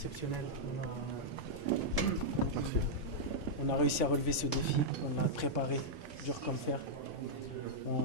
Exceptionnel. On a réussi à relever ce défi, on a préparé dur comme fer. On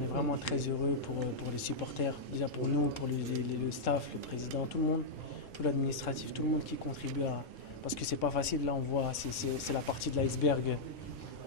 est vraiment très heureux pour les supporters, déjà pour nous, pour le staff, le président, tout le monde, tout l'administratif, tout le monde qui contribue à... Parce que c'est pas facile, là on voit, c'est la partie de l'iceberg,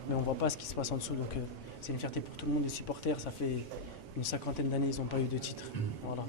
mais on voit pas ce qui se passe en dessous. Donc c'est une fierté pour tout le monde, les supporters, ça fait une 50aine d'années, ils n'ont pas eu de titre. Voilà.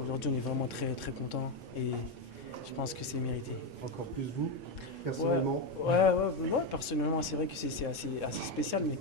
Aujourd'hui on est vraiment très très contents et je pense que c'est mérité. Encore plus vous, personnellement? Ouais, personnellement, c'est vrai que c'est assez spécial, mais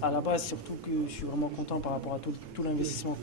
à la base, surtout que je suis vraiment content par rapport à tout l'investissement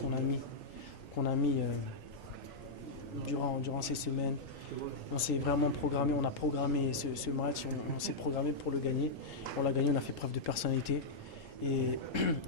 qu'on a mis durant ces semaines. On s'est vraiment programmé, on a programmé ce match, on s'est programmé pour le gagner. On l'a gagné, on a fait preuve de personnalité et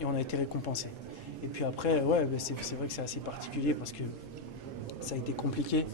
on a été récompensé. Et puis après, ouais, c'est vrai que c'est assez particulier parce que ça a été compliqué.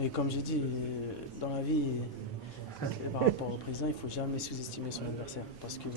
Et comme j'ai dit, dans la vie, par rapport au président, il ne faut jamais sous-estimer son adversaire. Parce que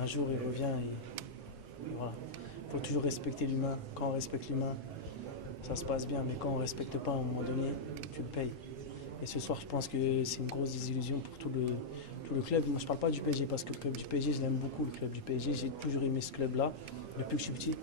un jour, il revient et voilà. Il faut toujours respecter l'humain. Quand on respecte l'humain, ça se passe bien. Mais quand on ne respecte pas, à un moment donné, tu le payes. Et ce soir, je pense que c'est une grosse désillusion pour tout le club. Moi, je ne parle pas du PSG parce que le club du PSG, je l'aime beaucoup, le club du PSG. J'ai toujours aimé ce club-là, depuis que je suis petit.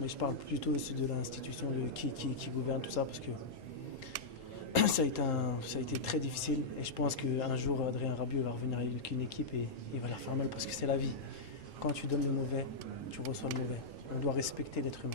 Mais je parle plutôt aussi de l'institution, qui gouverne tout ça. Parce que ça a été très difficile et je pense qu'un jour Adrien Rabiot va revenir avec une équipe et il va leur faire mal parce que c'est la vie. Quand tu donnes le mauvais, tu reçois le mauvais. On doit respecter l'être humain.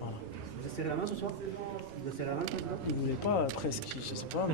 Voilà. Vous avez serré la main ce soir? Vous avez serré la main? Ils ne voulaient pas, presque, je sais pas,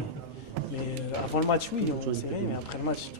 mais avant le match, oui, on a serré, mais après le match,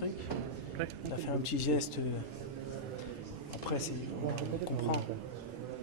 on a fait un petit geste. Après, on comprend.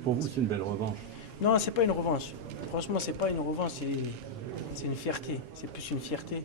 Pour vous, c'est une belle revanche? Non, c'est pas une revanche. Franchement, c'est pas une revanche. C'est une fierté, c'est plus une fierté.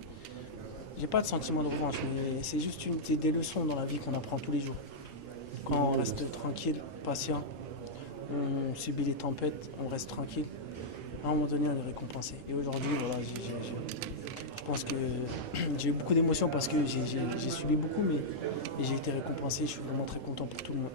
J'ai pas de sentiment de revanche, mais c'est juste des leçons dans la vie qu'on apprend tous les jours. Quand on reste tranquille, patient, on subit les tempêtes, on reste tranquille. À un moment donné, on est récompensé. Et aujourd'hui, voilà, je pense que j'ai eu beaucoup d'émotions parce que j'ai subi beaucoup, mais j'ai été récompensé. Je suis vraiment très content pour tout le monde.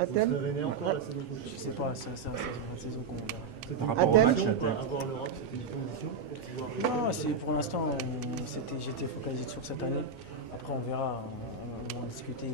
À thème encore la saison Je sais pas, c'est la saison qu'on verra. Par rapport au match, avoir l'Europe, c'était une condition pour pouvoir... Non, pour l'instant, j'étais focalisé sur cette année. Après, on verra, on va en discuter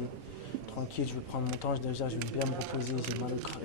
tranquille. Je vais prendre mon temps. Déjà, je vais bien me reposer. J'ai mal au crâne.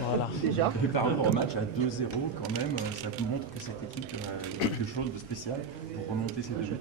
Voilà. Déjà? et par rapport au match à 2-0, quand même, ça te montre que cette équipe a quelque chose de spécial pour remonter ses deux buts?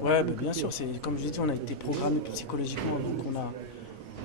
Ouais, bien sûr. Comme je l'ai dit, on a été programmé psychologiquement. Donc,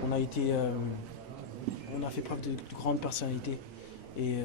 on a fait preuve de grande personnalité. Et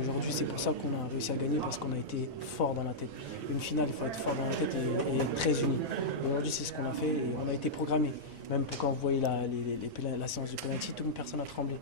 aujourd'hui, c'est pour ça qu'on a réussi à gagner parce qu'on a été fort dans la tête. Une finale, il faut être fort dans la tête et très unis. Aujourd'hui, c'est ce qu'on a fait et on a été programmé. Même quand vous voyez la séance de penalty, toute personne a tremblé.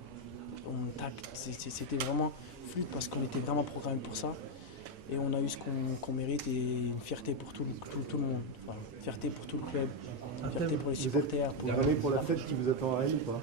C'était vraiment fluide parce qu'on était vraiment programmé pour ça. Et on a eu ce qu'on mérite et une fierté pour tout le monde. Enfin, fierté pour tout le club, fierté pour les supporters. Vous êtes ramé pour la fête qui vous attend à Rennes ou pas?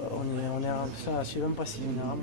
On est ça, je ne sais même pas si on est ramé.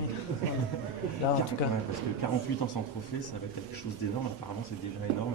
Là, en tout cas. Ouais, parce que 48 ans sans trophée, ça va être quelque chose d'énorme. Apparemment, c'est déjà énorme.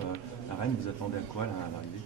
À Rennes, vous attendez à quoi là, à l'arrivée?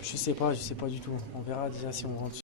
Je sais pas du tout. On verra déjà si on rentre.